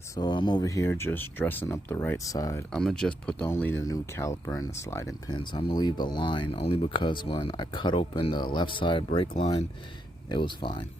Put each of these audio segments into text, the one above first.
So I'm over here just dressing up the right side. I'm gonna just put only the new caliper and the sliding pins. I'm gonna leave the line only because when I cut open the left side brake line, it was fine.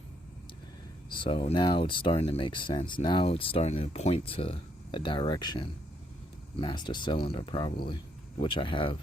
So now it's starting to make sense. Now it's starting to point to a direction, master cylinder probably, which I have.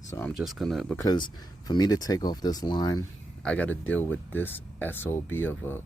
So I'm just gonna, because for me to take off this line, I gotta deal with this SOB of a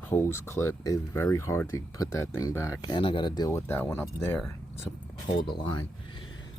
hose clip. It's very hard to put that thing back, and I got to deal with that one up there to hold the line.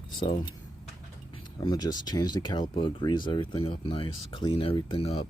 So I'm gonna just change the caliper, grease everything up nice, clean everything up,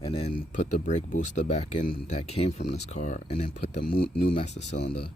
and then put the brake booster back in that came from this car, and then put the new master cylinder,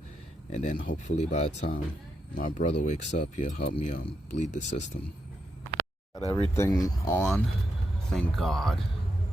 and then hopefully by the time my brother wakes up, he'll help me bleed the system. Got everything on, thank God.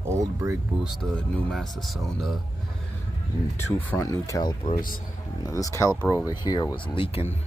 Old brake booster, new master cylinder, two front new calipers. Now, this caliper over here was leaking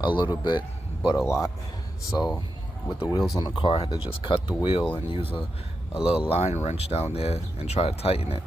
a little bit, but a lot. So with the wheels on the car, I had to just cut the wheel and use a little line wrench down there and try to tighten it.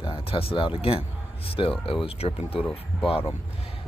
Then I tested out again. Still, it was dripping through the bottom.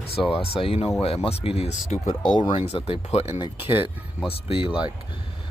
So I say, you know what, it must be these stupid O-rings that they put in the kit. Must be like,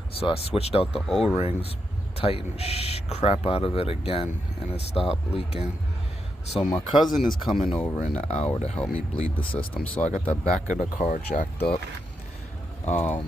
so I switched out the O-rings, tightened crap out of it again, and it stopped leaking. So my cousin is coming over in an hour to help me bleed the system. So I got the back of the car jacked up. Cause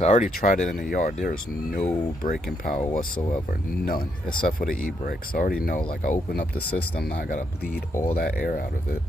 I already tried it in the yard. There is no braking power whatsoever, none, except for the e-brake. So I already know, like, I open up the system, now I gotta bleed all that air out of it.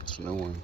It's a new one.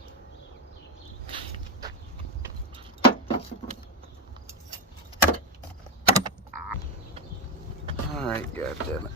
All right, goddammit.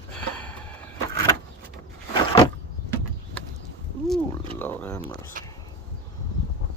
Ooh, Lord have mercy.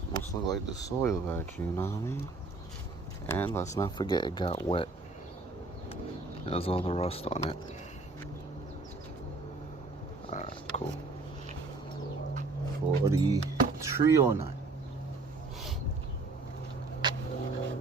Almost look like the soil vacuum, you know what I mean? And let's not forget it got wet. There's all the rust on it. Alright, cool. 4309.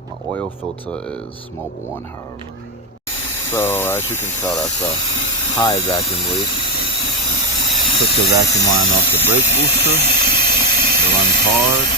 My oil filter is Mobile One, however. So, as you can tell, that's a high vacuum leak. Took the vacuum line off the brake booster. It runs hard.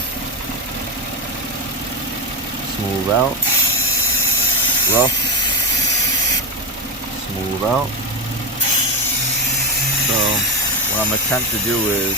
Smooth out. Rough. Smooth out. So what I'm attempting to do is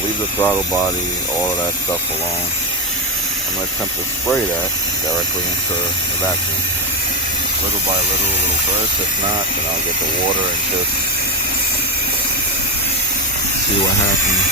leave the throttle body, all of that stuff alone. I'm going to attempt to spray that directly into the vacuum. Little by little, a little burst. If not, then I'll get the water and just see what happens.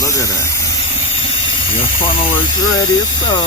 Look at that. Your funnel is ready, sir.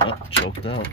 Oh, choked out.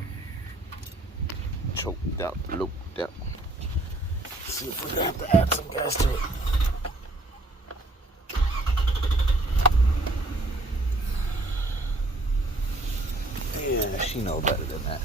Choked out, looped out. Let's see if we have to add some gas to it. Yeah, she knows better than that.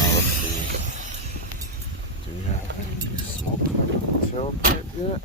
Let's see. Do we have any smoke coming in the tailpipe yet?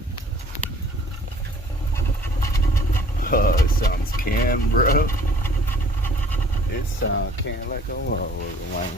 Oh, it sounds can, bro. It sounds can like a motherfucker, man.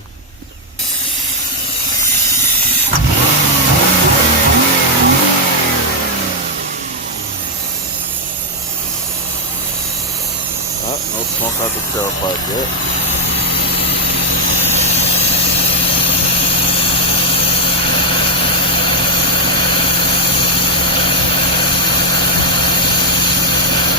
No smoke out the tailpipe yet.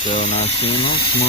Still not seeing no smoke.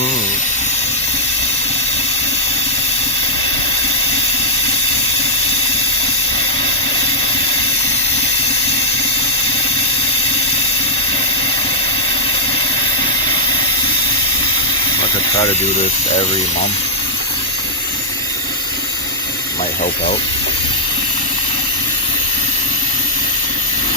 I could try to do this every month. Might help out.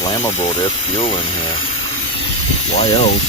Flammable, there's fuel in here. Why else?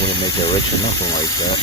Wouldn't make it rich or nothing like that.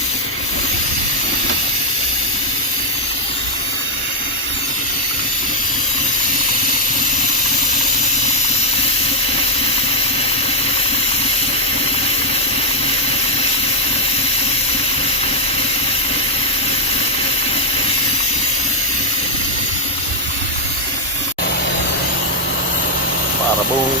Bada boom.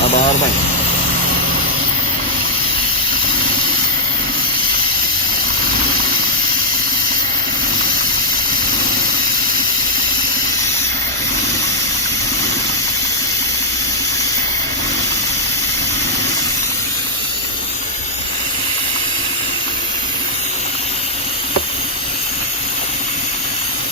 Bada bang.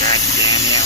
God damn you.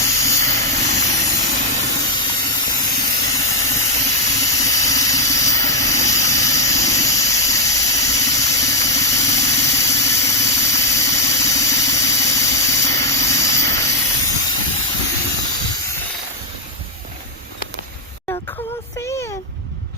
A car fan.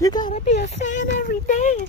You gotta be a fan every day.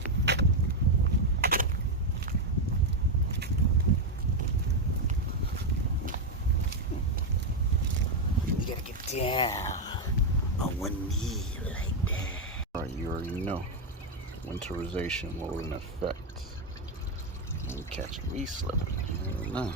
You gotta get down on one knee like that. Alright, you already know. Winterization mode in effect. You catching me slipping. I don't know.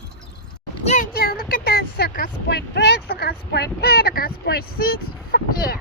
Yeah, look at that. I got sport brakes, I got sport pad, I got sport seats. Fuck yeah.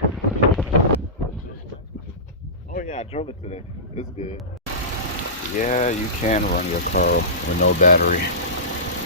Oh yeah, I drove it today. It's good. Yeah, you can run your car with no battery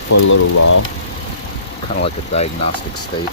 for a little while. Kind of like a diagnostic state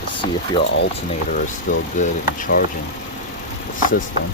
to see if your alternator is still good in charging the system.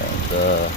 And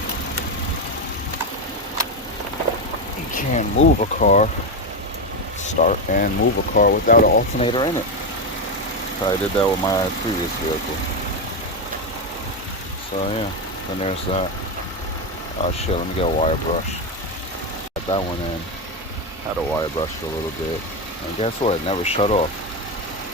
you can move a car, start and move a car without an alternator in it. I did that with my previous vehicle. So yeah, then there's that. Oh shit, let me get a wire brush. Got that one in. Had a wire brush for a little bit. And guess what? It never shut off.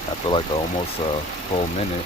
After like almost a full minute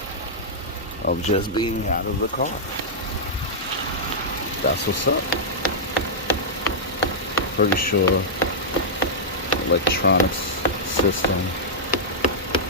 of just being out of the car. That's what's up. Pretty sure electronics system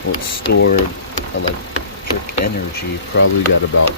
with stored electric energy probably got about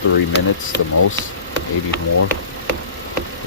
3 minutes the most, maybe more,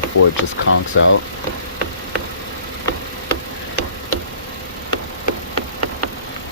before it just conks out.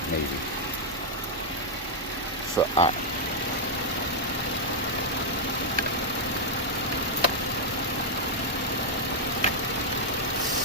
Maybe. So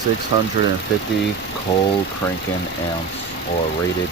650 cold cranking amps, or rated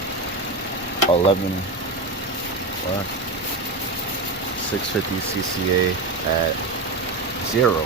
11 what 650 cca at 0,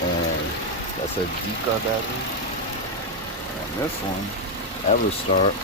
and that's a Dika battery. And this one, Everstart,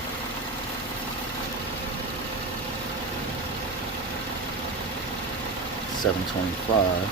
$725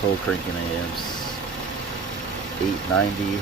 cold cranking amps. 890.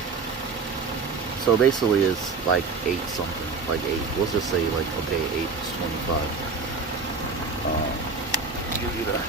So basically it's like 8 something, like 8. We'll just say like, okay, 8 is 25. Give you that.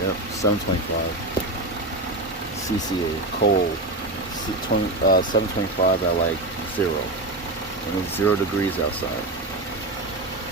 Yep, 725. CCA, cold. 725 at like 0. And it's 0 degrees outside.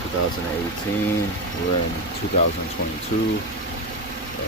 2018, we're in 2022,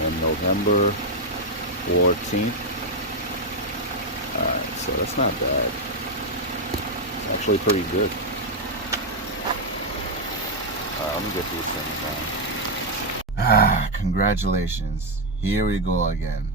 and November 14th. Alright, so that's not bad. It's actually pretty good. Alright, let me get these things on. Congratulations. Here we go again.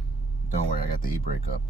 Don't worry, I got the e-brake up.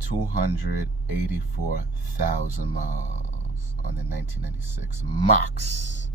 284,000 miles on the 1996 Max.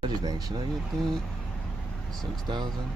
What do you think? Should I get that? 6,000?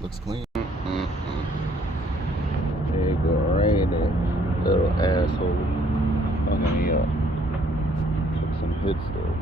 Looks clean. There you go, right there. Little asshole. Fucking me up. Took some hood stuff.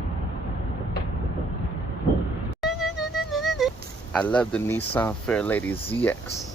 I love the Nissan Fairlady ZX.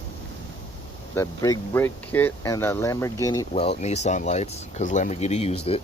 That big brake kit and that Lamborghini, well, Nissan lights, because Lamborghini used it.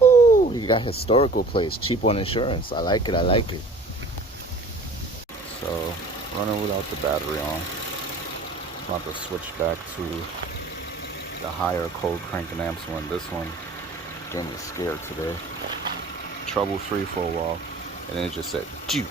Ooh, you got historical plates, cheap on insurance. I like it, I like it. So, running without the battery on. I'm about to switch back to the higher cold cranking amps one. This one gave me scared today. Trouble free for a while, and then it just said, "Doo,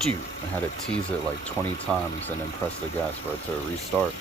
doo." I had to tease it like 20 times and then press the gas for it to restart,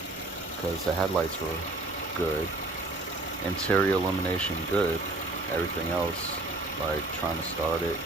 because the headlights were good, interior illumination good, everything else, like trying to start it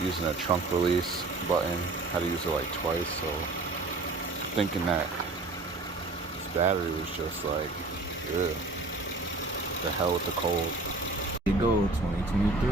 using a trunk release button, had to use it like twice. So thinking that this battery was just like, ugh, the hell with the cold. Here you go, 2023.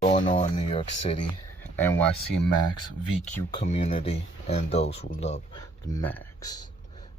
Going on, New York City, NYC Max, VQ community, and those who love the Max,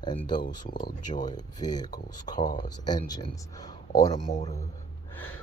and those who enjoy vehicles, cars, engines, automotive.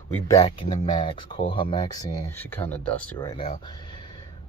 We back in the Max. Call her Maxine. She kind of dusty right now.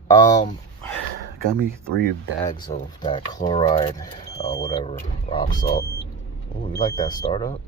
Got me 3 bags of that chloride, whatever, rock salt. Ooh, you like that startup?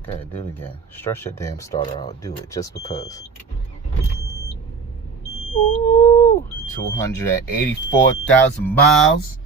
Okay, do it again. Stretch your damn starter out. Do it just because. Ooh, 284,000 miles.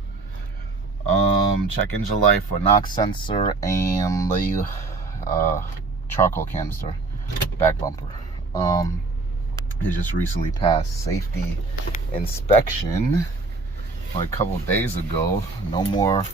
Check engine light for NOx sensor and the charcoal canister, back bumper. It just recently passed safety inspection like a couple days ago. No more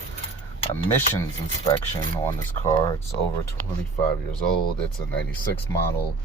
emissions inspection on this car. It's over 25 years old. It's a 96 model.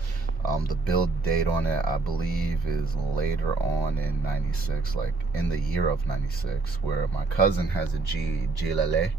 The build date on it, I believe, is later on in 96, like in the year of 96, where my cousin has a GLA,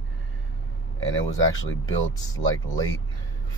and it was actually built like late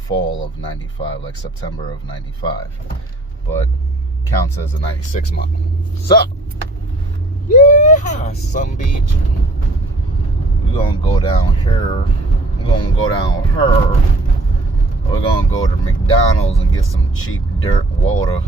fall of 95, like September of 95, but counts as a 96 model. So, yeah, Sun Beach. We're gonna go down here. We're gonna go down here. We're gonna go to McDonald's and get some cheap dirt water.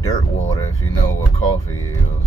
Dirt water, if you know what coffee is.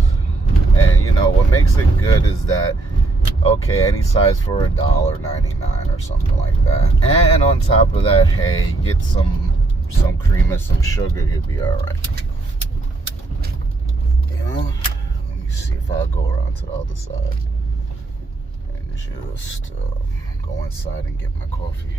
And you know what makes it good is that, okay, any size for $1.99 or something like that. And on top of that, hey, get some cream and some sugar, you'll be all right. You know, let me see if I'll go around to the other side and just go inside and get my coffee.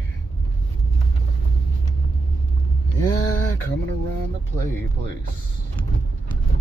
Yeah, coming around the place.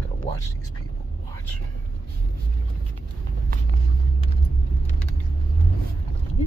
Gotta watch these people. Watch. Yeah.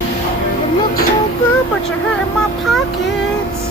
You look so good, but you're hurting my pockets.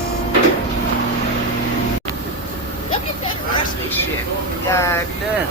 Look at that rusty shit. God damn.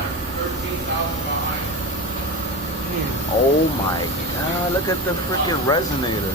Oh my god, look at the freaking resonator.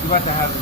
You about to have a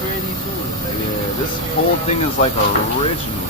pretty too. Yeah, this whole thing is like original.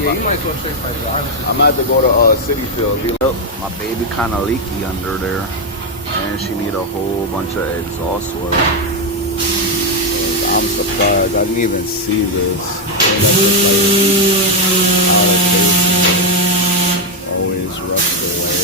Yeah, you might go straight by the I'm about to go to City Field. Look, my baby kind of leaky under there. And she need a whole bunch of exhaust work. I'm surprised. I didn't even see this. Always rushed away.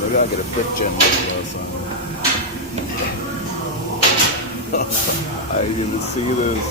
Maybe I'll get a 5th gen motor or something. I didn't even see this.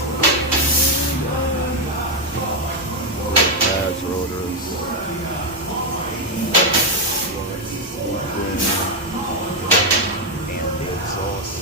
Pads, rotors. And the exhaust.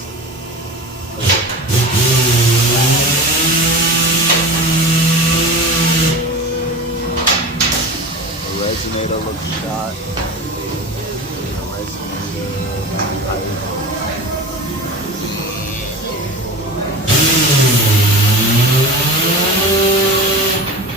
The resonator looks shot.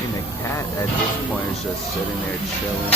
And the cat at this point is just sitting there chilling.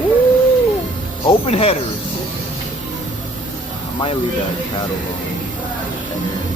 Woo! Open headers. I might leave that cat alone and then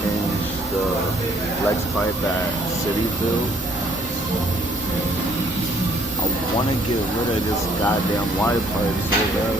change the flex pipe at City Field. I want to get rid of this goddamn wire pipe so bad.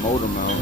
Motor mount.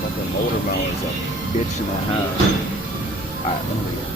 Got the motor mount is a bitch and a half. Alright, let me get.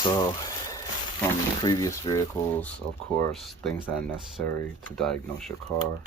So, from previous vehicles, of course, things that are necessary to diagnose your car,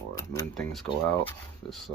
or when things go out. This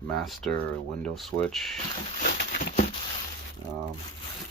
master window switch.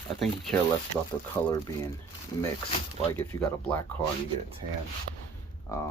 I think you care less about the color being mixed. Like if you got a black car and you get a tan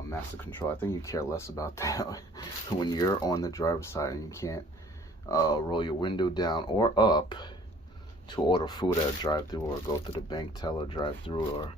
master control, I think you care less about that when you're on the driver's side and you can't roll your window down or up to order food at a drive-thru or go to the bank teller drive-thru,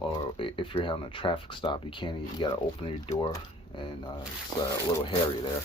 or if you're having a traffic stop, you can't eat, you gotta open your door, and it's a little hairy there.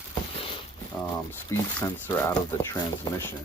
Speed sensor out of the transmission,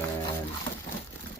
and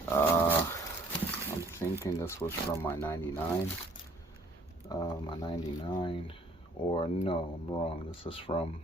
I'm thinking this was from my 99, or no, I'm wrong, this is from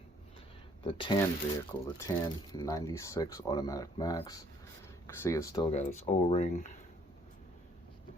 the tan vehicle, the tan 96 automatic max. See, it's still got its O-ring,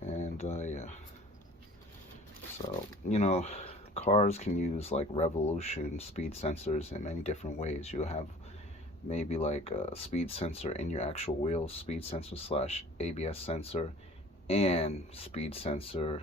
and yeah. So, you know, cars can use like revolution speed sensors in many different ways. You'll have maybe like a speed sensor in your actual wheels, speed sensor slash ABS sensor, and speed sensor,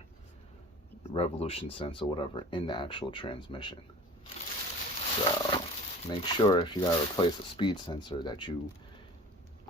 revolution sensor, whatever, in the actual transmission. So make sure if you gotta replace a speed sensor that you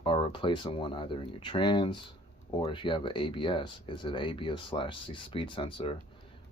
are replacing one either in your trans, or if you have an ABS, is it ABS slash speed sensor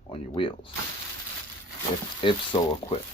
on your wheels? If so, equipped.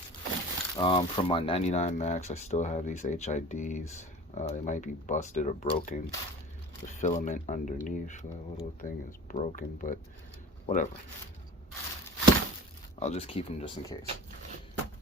From my 99 Max, I still have these HIDs. They might be busted or broken. The filament underneath, that little thing is broken, but whatever. I'll just keep them just in case.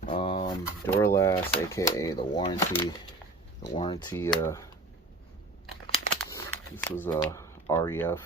Duralast, aka the warranty. This is a REF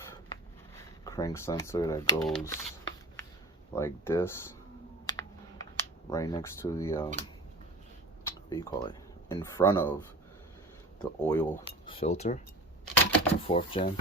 crank sensor that goes like this, right next to the what do you call it, in front of the oil filter, 4th gen.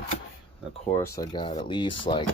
And of course I got at least like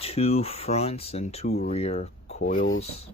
two fronts and 2 rear coils,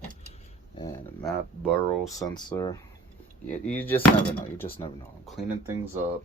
and a map burrow sensor. You just never know. I'm cleaning things up,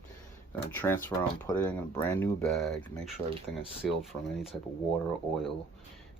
gonna transfer them, put it in a brand new bag, make sure everything is sealed from any type of water or oil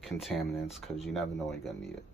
contaminants, because you never know when you're gonna need it.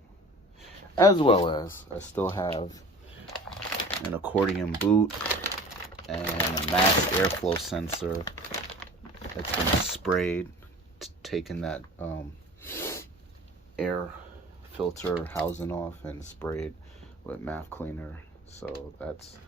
As well as I still have an accordion boot and a mass airflow sensor that's been sprayed, taking that air filter housing off and sprayed with MAF cleaner. So that's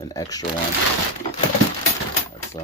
an extra one. That's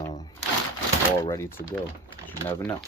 all ready to go. You never know.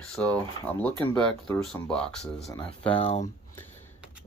So I'm looking back through some boxes, and I found,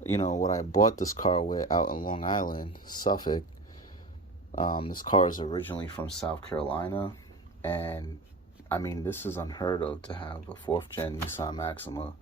you know, what I bought this car with out in Long Island, Suffolk. This car is originally from South Carolina, and I mean, this is unheard of to have a 4th gen Nissan Maxima,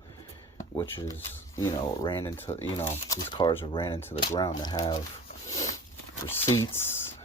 which is, you know, ran into, you know, these cars are ran into the ground, to have receipts.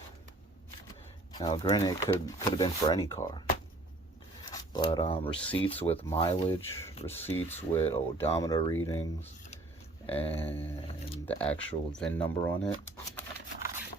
Now, granted, it could have been for any car, but receipts with mileage, receipts with odometer readings, and the actual VIN number on it.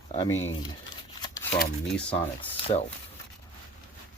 I mean, from Nissan itself.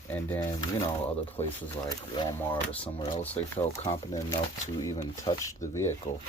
And then, you know, other places like Walmart or somewhere else, they felt competent enough to even touch the vehicle.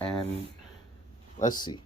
And let's see.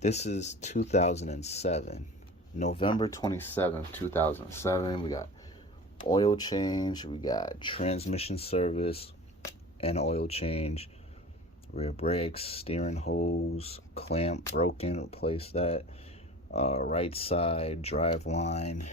This is 2007. November 27th, 2007. We got oil change. We got transmission service and oil change. Rear brakes, steering hose, clamp broken, replace that. Right side, drive line.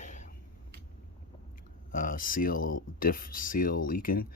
Diff seal leaking,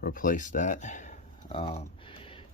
replace that.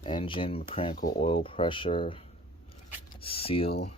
Engine mechanical oil pressure seal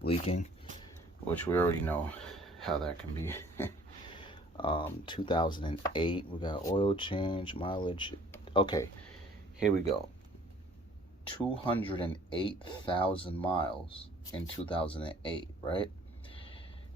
leaking, which we already know how that can be. 2008, we got oil change, mileage. Okay, here we go. 208,000 miles in 2008, right?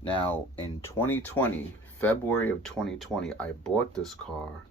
Now in 2020, February of 2020, I bought this car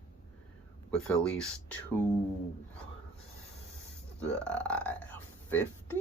with at least 250,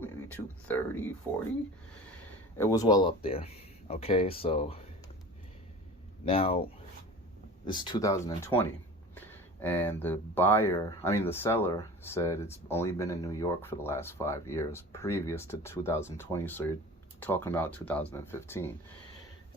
maybe 230, 40. It was well up there. Okay, so now this is 2020, and the seller said it's only been in New York for the last 5 years, previous to 2020. So you're talking about 2015.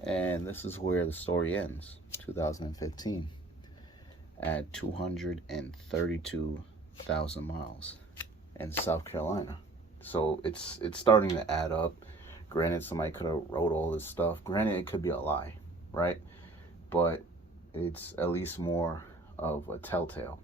And this is where the story ends, 2015, at 232,000 miles in South Carolina. So it's starting to add up. Granted, somebody could have wrote all this stuff. Granted, it could be a lie, right? But it's at least more of a telltale.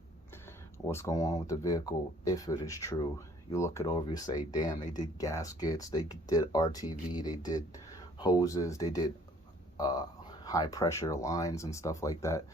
What's going on with the vehicle, if it is true. You look it over, you say, damn, they did gaskets, they did RTV, they did hoses, they did high pressure lines and stuff like that.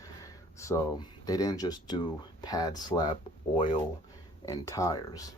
So they didn't just do pad slap, oil, and tires.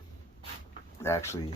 They actually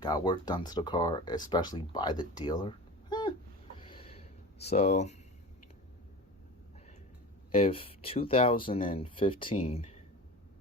got work done to the car, especially by the dealer. So if 2015,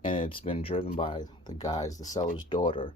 and it's been driven by the seller's daughter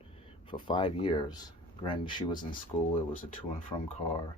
for 5 years, granted she was in school, it was a to and from car.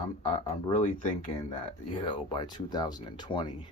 I'm really thinking that, you know, by 2020,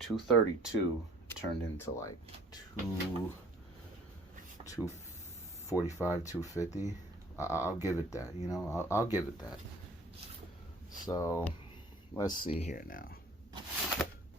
232 turned into like 245, 250. I'll give it that, you know, I'll give it that. So let's see here now.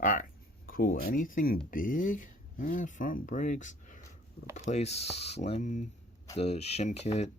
All right, cool. Anything big? Front brakes, replace the shim kit.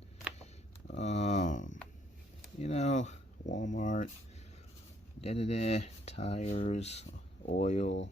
You know, Walmart, tires, oil,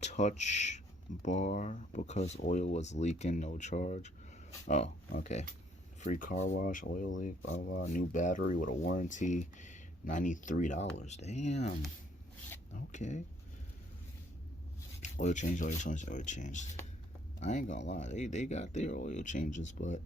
touch bar because oil was leaking, no charge. Oh, okay. Free car wash, oil leak, blah, blah. New battery with a warranty, $93. Damn. Okay. Oil change. I ain't gonna lie, they got their oil changes, but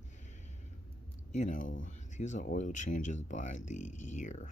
you know, these are oil changes by the year.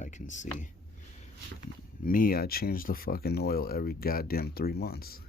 I can see. Me, I change the fucking oil every goddamn 3 months.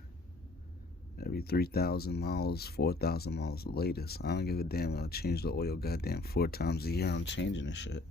Every 3,000 miles, 4,000 miles the latest. I don't give a damn. I'll change the oil goddamn 4 times a year. I'm changing this shit.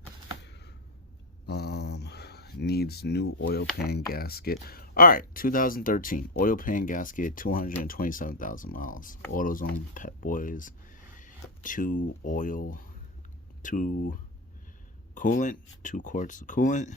Needs new oil pan gasket. Alright, 2013. Oil pan gasket, 227,000 miles. AutoZone, Pep Boys. 2 oil. 2 coolant. 2 quarts of coolant.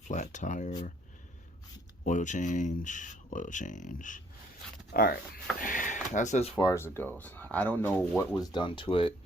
Flat tire. Oil change. Alright, that's as far as it goes. I don't know what was done to it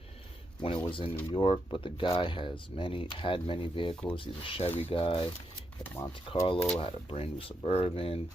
when it was in New York, but the guy had many vehicles. He's a Chevy guy, had Monte Carlo, had a brand new Suburban.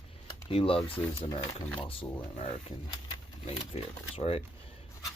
He loves his American muscle and American made vehicles, right?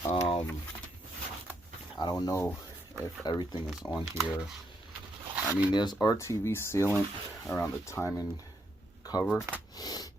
I don't know if everything is on here. I mean, there's RTV sealant around the timing cover,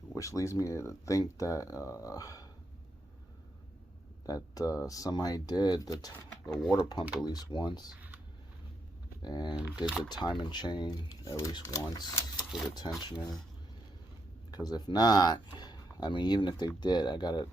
which leads me to think that somebody did the water pump at least once, and did the timing chain at least once for the tensioner. Because if not, I mean, even if they did, I gotta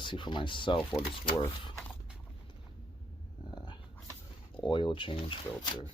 see for myself what it's worth. Oil change filter.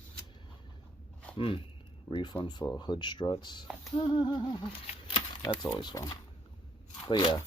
Refund for hood struts. That's always fun. But yeah,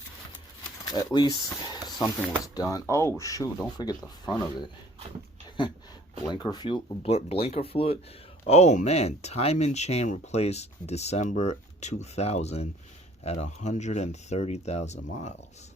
at least something was done. Oh shoot, don't forget the front of it. Blinker fluid. Oh man, timing chain replaced December 2000 at 130,000 miles.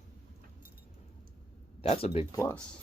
That's a big plus.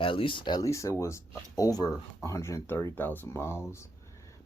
At least it was over 130,000 miles,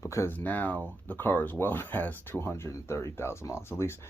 because now the car is well past 230,000 miles. At least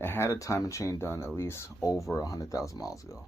it had a timing chain done at least over 100,000 miles ago.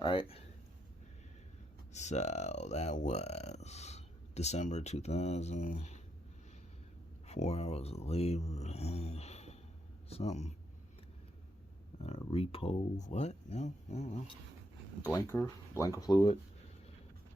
All right. So that was December 2000. 4 hours of labor. Something. Repo. What? No. Blinker fluid.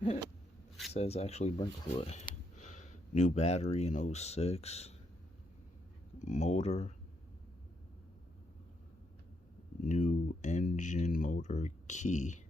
It says actually blinker fluid. New battery in 06. Motor. New engine motor key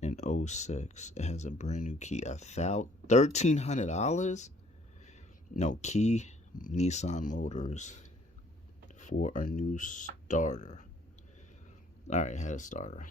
in 06. It has a brand new key. $1,300? No, key Nissan Motors for a new starter. Alright, had a starter.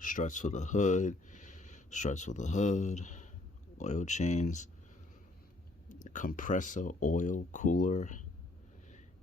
Struts for the hood. Oil chains. Compressor oil cooler.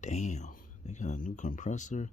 Damn, they got a new compressor.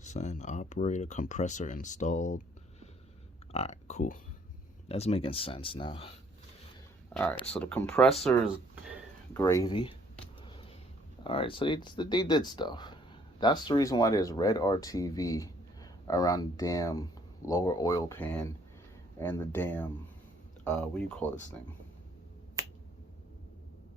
Sign operator, compressor installed. Alright, cool. That's making sense now. Alright, so the compressor is gravy. Alright, so they did stuff. That's the reason why there's red RTV around the damn lower oil pan and the damn, what do you call this thing?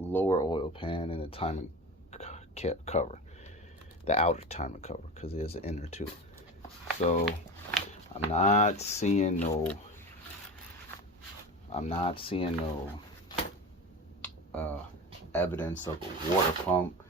Lower oil pan and the timing cover. The outer timing cover, because there's an inner too. So I'm not seeing no evidence of a water pump.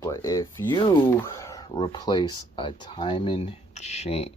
But if you replace a timing chain,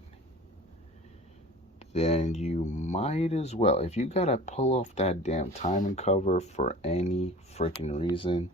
then you might as well, if you gotta pull off that damn timing cover for any freaking reason,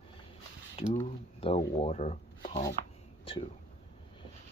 do the water pump too.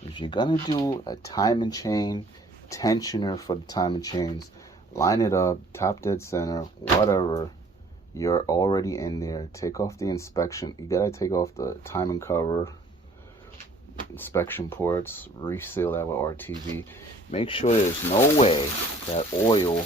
If you're gonna do a timing chain tensioner for the timing chains, line it up, top dead center, whatever. You're already in there. Take off the inspection. You gotta take off the timing cover, inspection ports, reseal that with RTV. Make sure there's no way that oil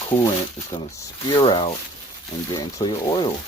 coolant is gonna spear out and get into your oil.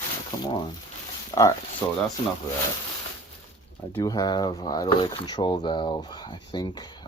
Oh, come on. All right, so that's enough of that. I do have idle air control valve.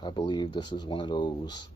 I believe this is one of those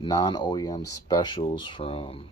non-OEM specials from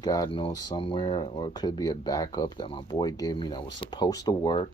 God knows somewhere, or it could be a backup that my boy gave me that was supposed to work,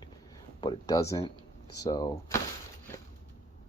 but it doesn't. So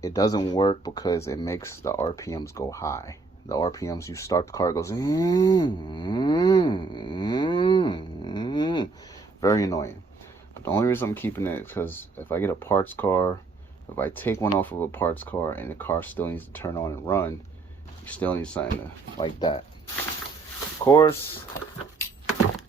it doesn't work because it makes the RPMs go high. The RPMs, you start the car, it goes very annoying. But the only reason I'm keeping it is because if I get a parts car, if I take one off of a parts car and the car still needs to turn on and run, you still need something like that. Of course,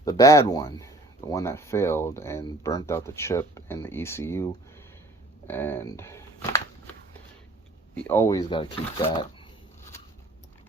the bad one, the one that failed and burnt out the chip and the ECU, and you always got to keep that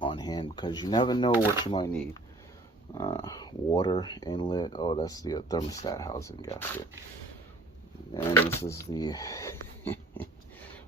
on hand because you never know what you might need. Water inlet. Oh, that's the thermostat housing gasket. And this is the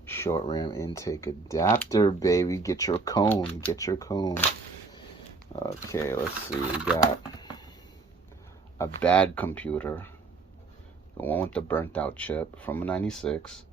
short ram intake adapter, baby. Get your cone. Okay, let's see. We got a bad computer, the one with the burnt out chip from a 96.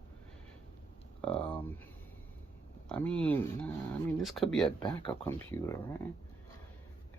I mean, nah, I mean, this could be a backup computer, right?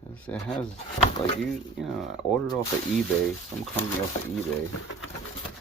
Because it has, like, you know, I ordered off of eBay, some company off of eBay.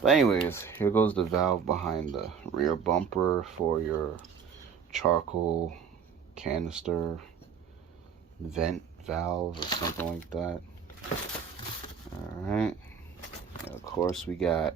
But anyways, here goes the valve behind the rear bumper for your charcoal canister vent valve or something like that. Alright. Of course, we got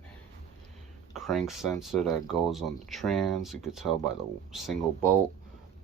crank sensor that goes on the trans. You could tell by the single bolt.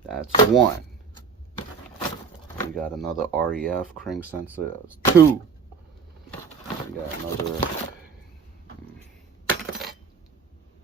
That's one. We got another REF crank sensor. That's two. We got another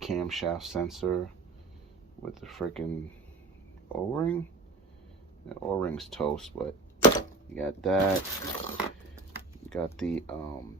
camshaft sensor with the freaking O-ring. The O-ring's toast, but you got that. You got the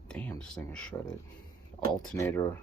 damn, this thing is shredded. Alternator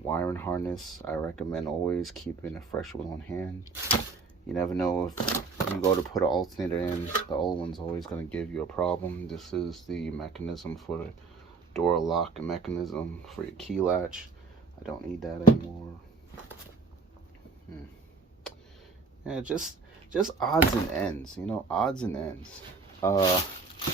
wiring harness. I recommend always keeping a fresh one on hand. You never know if you go to put an alternator in, the old one's always going to give you a problem. This is the mechanism for the door lock mechanism for your key latch. I don't need that anymore. Yeah, just odds and ends, you know, odds and ends.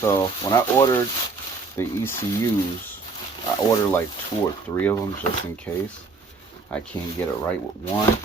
So when I ordered the ECUs, I ordered like 2 or 3 of them just in case I can't get it right with one.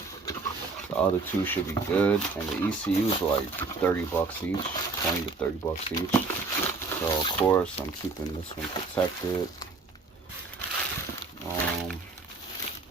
The other 2 should be good, and the ECUs are like 30 bucks each, 20 to 30 bucks each. So of course I'm keeping this one protected.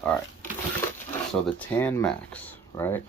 Alright, so the Tan Max, right?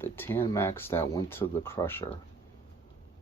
The Tan Max that went to the crusher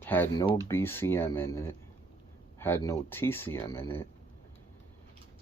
had no BCM in it, had no TCM in it,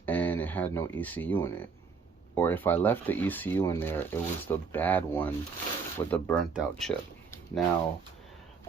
and it had no ECU in it. Or if I left the ECU in there, it was the bad one with the burnt out chip. Now,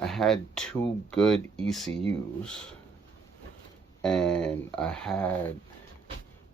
I had 2 good ECUs, and I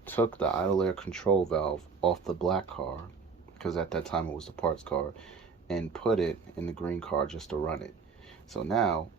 took the idle air control valve off the black car, because at that time it was the parts car, and put it in the green car just to run it. So now,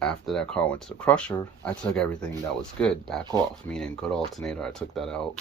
after that car went to the crusher, I took everything that was good back off, meaning good alternator, I took that out.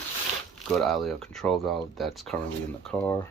Good idle air control valve, that's currently in the car.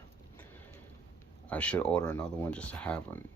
I should order another one just to have one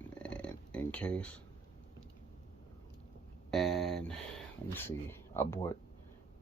in case. And let me see, I bought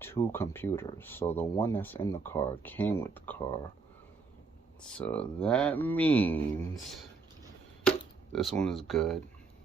2 computers. So the one that's in the car came with the car. So that means this one is good,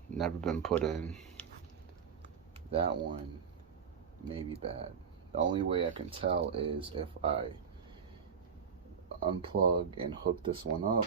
never been put in. That one may be bad. The only way I can tell is if I unplug and hook this one up.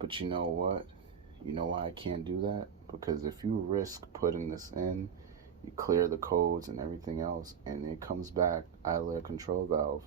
But you know what? You know why I can't do that? Because if you risk putting this in, you clear the codes and everything else, and it comes back idle air control valve,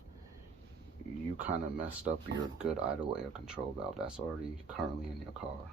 you kind of messed up your good idle air control valve that's already currently in your car.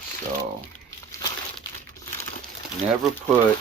So never put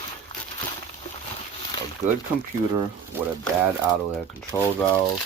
a good computer with a bad idle air control valve.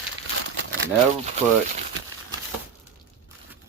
And never put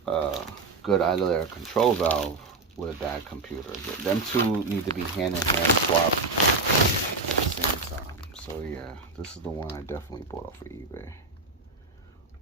a good idle air control valve with a bad computer. Them 2 need to be hand in hand swapped at the same time. So yeah, this is the one I definitely bought off of eBay.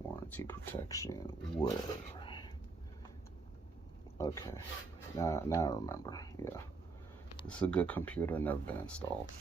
Warranty protection, whatever. Okay, now I remember. Yeah, this is a good computer, never been installed.